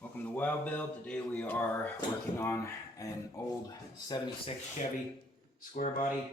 Welcome to Wild Build. Today we are working on an old 76 Chevy square body.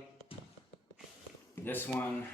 This one,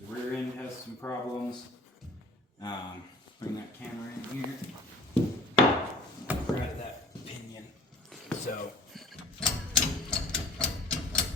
the rear end has some problems. Bring that camera in here. Grab that pinion. So,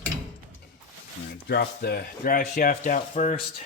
I'm going to drop the drive shaft out first.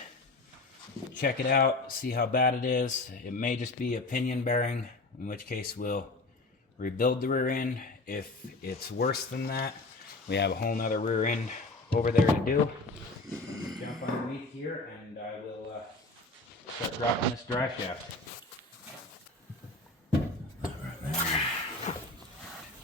Check it out, see how bad it is. It may just be a pinion bearing, in which case we'll rebuild the rear end. If it's worse than that, we have a whole nother rear end over there to do. Jump underneath here and I will start dropping this drive shaft. Right there.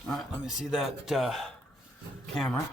Alright, let me see that camera.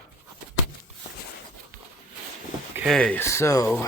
Okay, so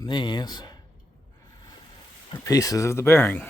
these are pieces of the bearing.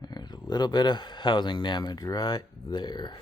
There's a little bit of housing damage right there.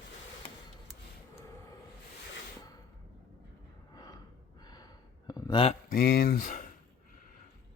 So that means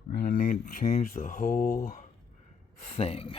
we're going to need to change the whole thing.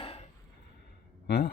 Well,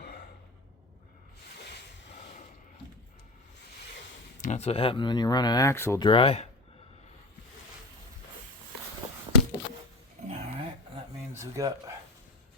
that's what happens when you run an axle dry. Alright, that means we got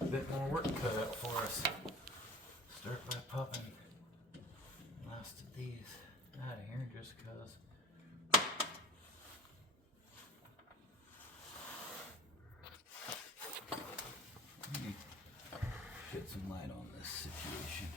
a bit more work cut out for us. Start by popping the last of these out of here just because. Shed some light on this situation.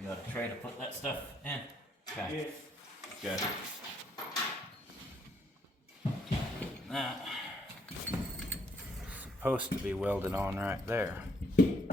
You got a tray to put that stuff in? Okay. Yes. Good. That supposed to be welded on right there. There's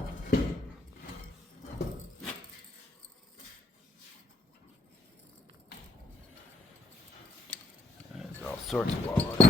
all sorts of wallets.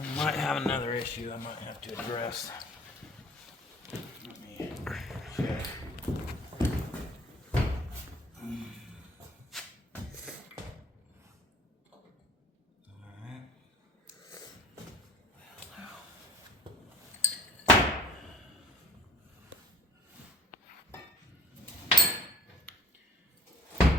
We might have another issue I might have to address. Let me check.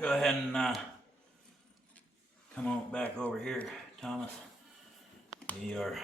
Go ahead and come on back over here, Thomas. We are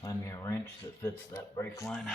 find me a wrench that fits that brake line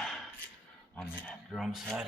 on the drum side.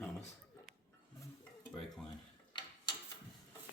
Thomas, brake line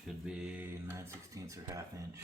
should be 9/16 or ½ inch.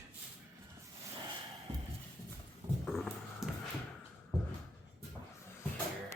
Here,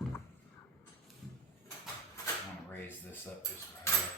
I want to raise this up just for her.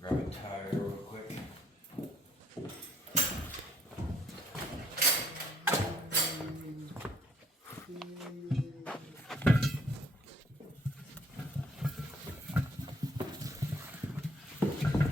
Grab a tire real quick.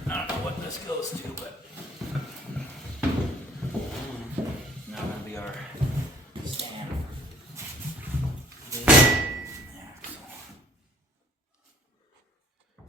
I don't know what this goes to, but now gonna be our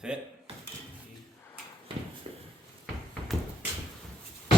Fit? I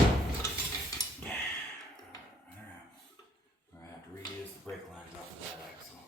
have to reuse the brake lines off of that axle.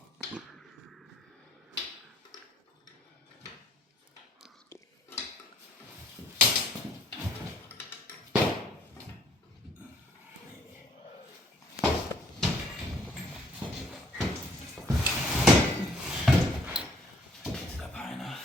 It's up high enough.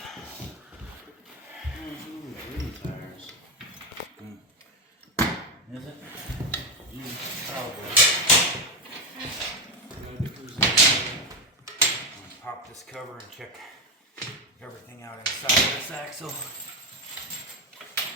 Tires. Is it? Probably. Pop this cover and check everything out inside of this axle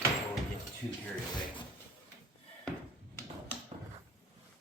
before we get too carried away.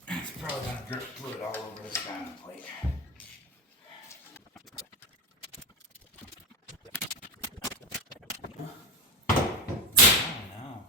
It's probably going to drip fluid all over this diamond plate. Oh no.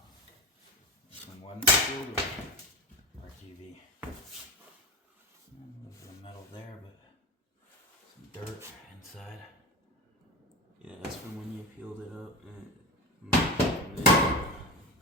This one wasn't filled with RGB. A little bit of metal there, but some dirt inside. Yeah, that's from when you peeled it up and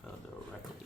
fell directly.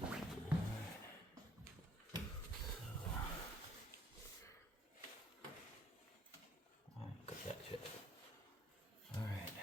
Got that shit. Alright.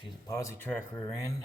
She's a posi track rear end.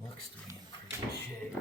Looks to be in pretty good shape.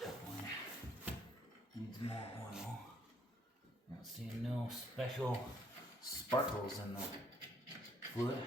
Definitely needs more oil. Not seeing no special sparkles in the fluid.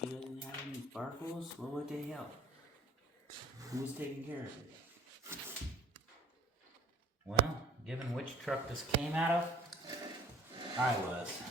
He doesn't have any sparkles? Well, what the hell? Who was taking care of it? Well, given which truck this came out of, I was.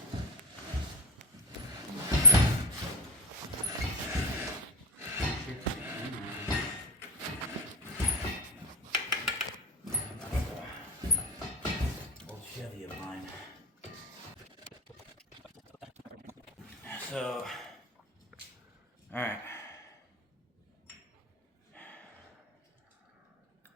Old Chevy of mine. So, alright.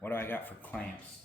What do I got for clamps?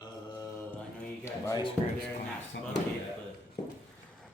I know you got Vice two over grips, there in that something like bucket, that. but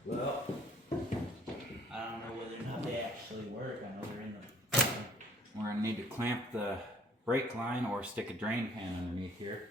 well, I don't know whether or not they actually work. I know they're in the. We're going to need to clamp the brake line or stick a drain pan underneath here.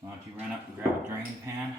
Why don't you run up and grab a drain pan?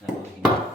That way we can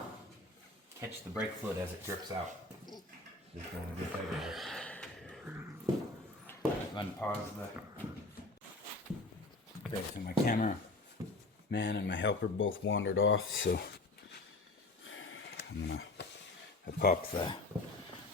catch the brake fluid as it drips out. Just going to get over there. Unpause the. Okay, so my camera man and my helper both wandered off, so I'm gonna pop the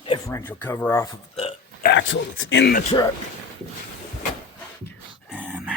differential cover off of the axle that's in the truck. And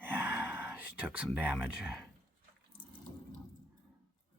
yeah, she took some damage.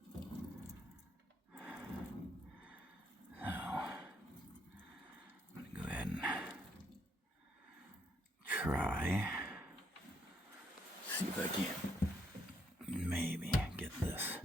So I'm gonna go ahead and try. See if I can maybe get this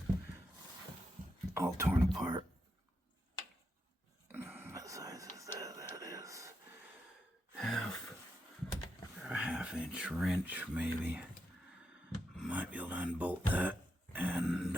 all torn apart. What size is that? That is a half-inch wrench, maybe. Might be able to unbolt that and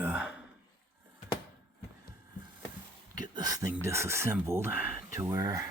get this thing disassembled to where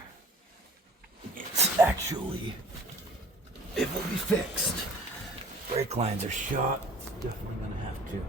it's actually able to be fixed. Brake lines are shot. It's definitely gonna have to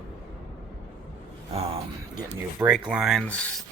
get new brake lines.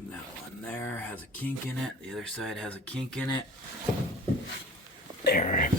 That one there has a kink in it. The other side has a kink in it. They're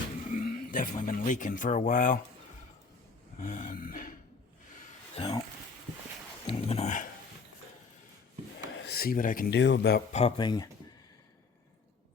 definitely been leaking for a while. So I'm gonna see what I can do about popping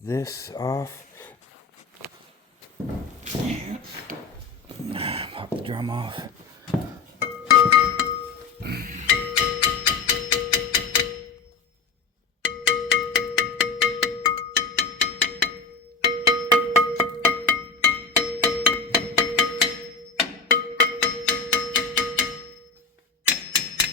this off. Pop the drum off.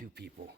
two people.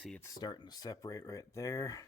See, it's starting to separate right there.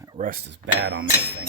That rust is bad on this thing.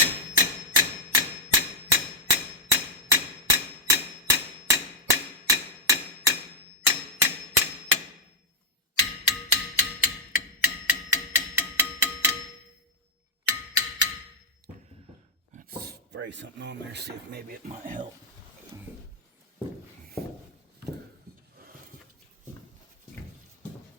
Let's spray something on there, see if maybe it might help.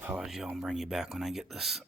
Pause y'all and bring you back when I get this.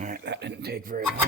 Alright, that didn't take very long.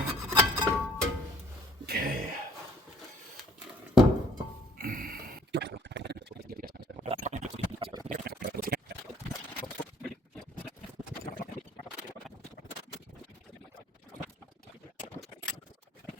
Okay.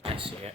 I see it.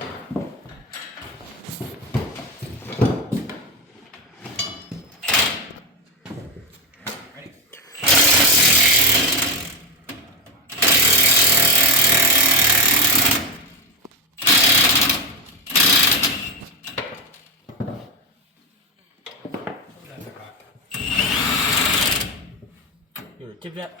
Here, tip that.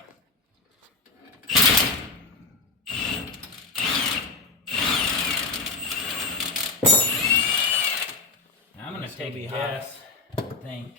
Now I'm going to take a guess, think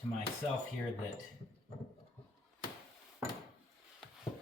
to myself here that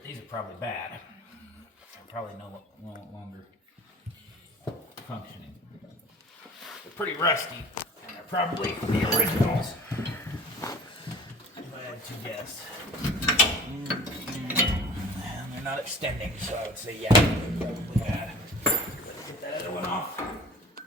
these are probably bad. They're probably no longer functioning. They're pretty rusty, and they're probably the originals. If I had to guess. And they're not extending, so I would say yeah, they're probably bad. Let's get that other one off. And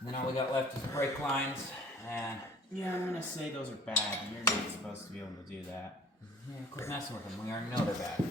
then all we got left is brake lines, and Yeah, I'm gonna say those are bad. You're not supposed to be able to do that. yeah, quit messing with them. We already know they're bad.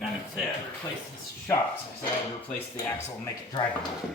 I didn't say I'd replace the shocks. I said I'd replace the axle and make it drivable.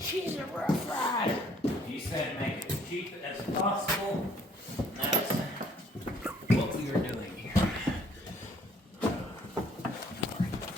She's a rough ride. You said make it as cheap as possible. And that's what we are doing here.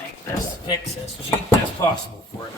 Make this fix as cheap as possible for it.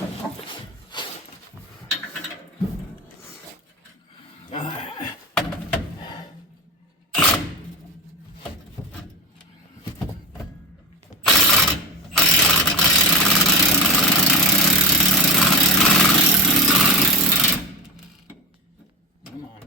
Come on.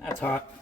That's hot.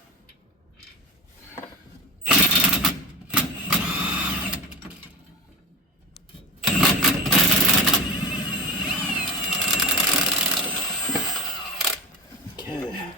Okay.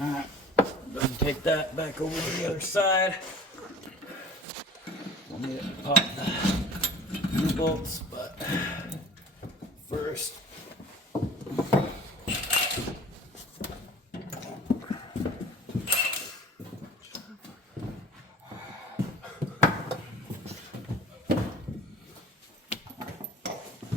Alright. Let's take that back over to the other side. We'll need to pop the new bolts, but first.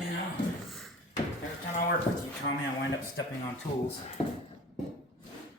You know, every time I work with you, Tommy, I wind up stepping on tools.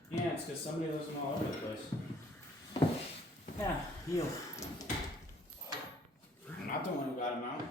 Yeah, it's because somebody lives them all over the place. Yeah, you. I'm not the one who got them out.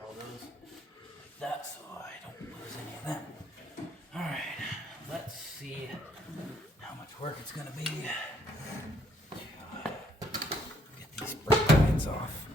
All those like that so I don't lose any of them. Alright, let's see how much work it's gonna be to get these brake lines off.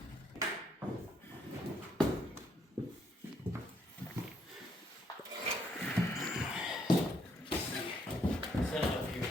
Set it up here.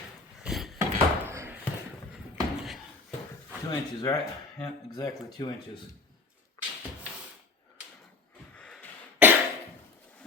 2 inches, right? Yeah, exactly 2 inches.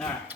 Alright.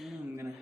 I'm gonna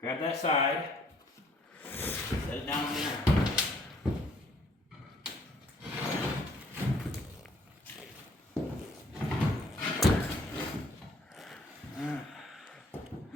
grab that side, set it down there.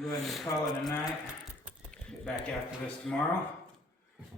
Go ahead and call it a night. Get back after this tomorrow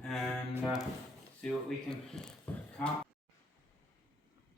and see what we can accomplish.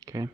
Okay.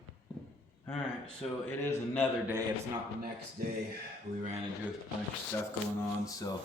Alright, so it is another day. It's not the next day. We ran into a bunch of stuff going on, so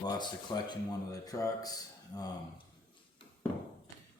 lost the clutch in one of the trucks.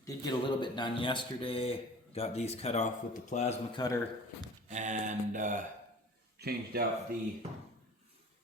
Did get a little bit done yesterday. Got these cut off with the plasma cutter and changed out the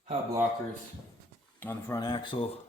hub blockers on the front axle.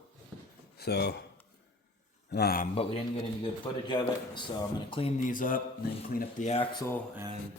So, but we didn't get any good footage of it. So I'm going to clean these up and then clean up the axle and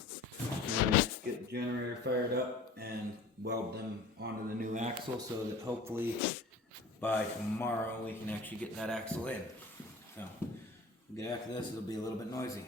get the generator fired up and weld them onto the new axle so that hopefully by tomorrow we can actually get that axle in. So we'll get after this. It'll be a little bit noisy.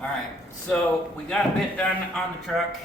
Alright, so we got a bit done on the truck.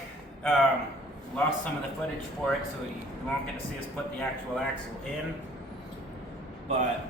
Lost some of the footage for it, so you won't get to see us put the actual axle in. But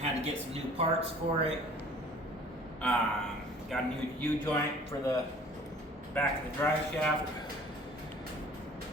had to get some new parts for it. Got a new U-joint for the back of the drive shaft.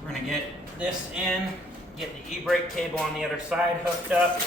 We're gonna get this in, get the e-brake cable on the other side hooked up,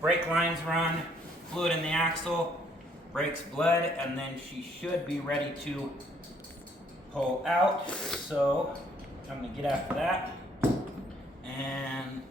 brake lines run, fluid in the axle, brakes bled, and then she should be ready to pull out. So I'm gonna get after that and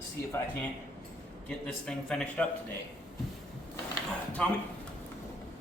see if I can't get this thing finished up today. Tommy?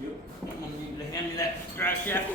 Yep. I'm gonna need to hand you that drive shaft,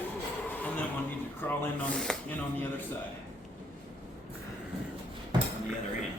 and then we'll need to crawl in on the other side. On the other end.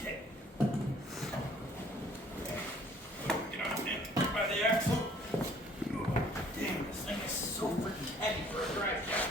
Okay. Get on in by the axle. Damn, this thing is so freaking heavy for a drive shaft.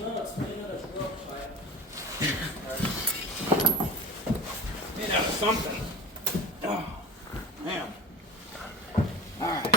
Well, it's made out of rope pipe. Made out of something. Oh, man. All right.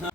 No.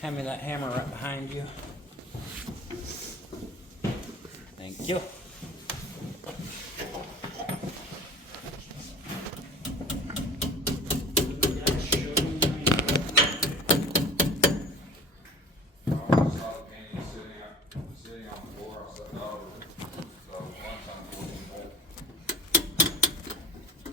Hand me that hammer right behind you. Thank you.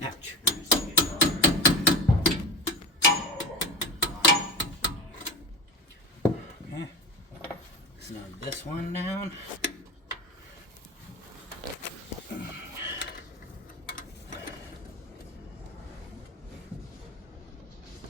Ouch. Okay. Snug this one down.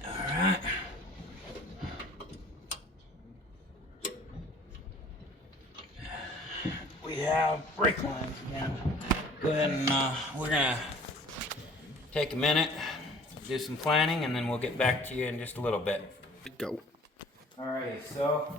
Alright. We have brake lines again. Go ahead and we're gonna take a minute, do some planning, and then we'll get back to you in just a little bit. Go. Alrighty, so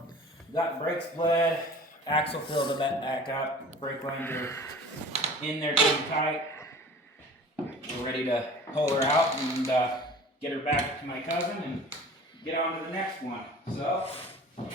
Got the brakes bled, axle filled back up, brake lines are in there getting tight. We're ready to pull her out and get her back to my cousin and get on to the next one. So, it's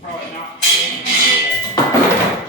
probably not safe to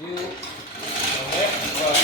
do the lift, but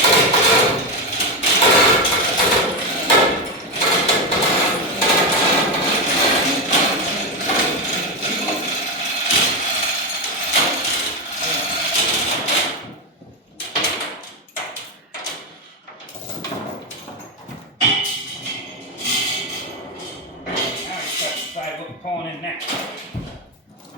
pulling in next.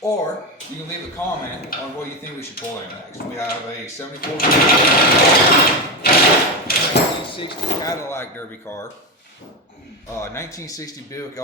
Or you can leave a comment on what you think we should pull in next. We have a 74 1960 Cadillac Derby car, 1960 Buick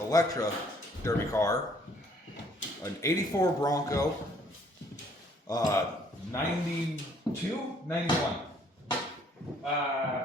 Electra Derby car, an 84 Bronco, 92, 91.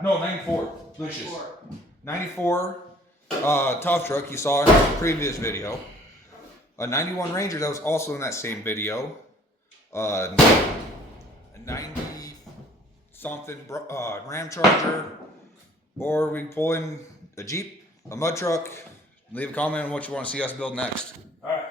No, 94. Lucius. 94 tough truck you saw in the previous video. A 91 Ranger that was also in that same video. A 90 something Ram Charger. Or we can pull in a Jeep, a mud truck. Leave a comment on what you want to see us build next. Alright,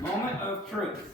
moment of truth.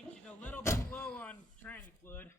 I think she's a little bit low on tranny fluid.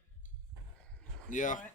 Yeah. But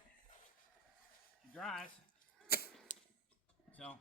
she dries. So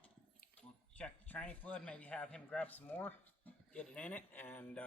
we'll check the tranny fluid, maybe have him grab some more, get it in it, and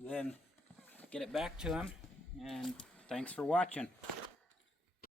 then get it back to him. And thanks for watching.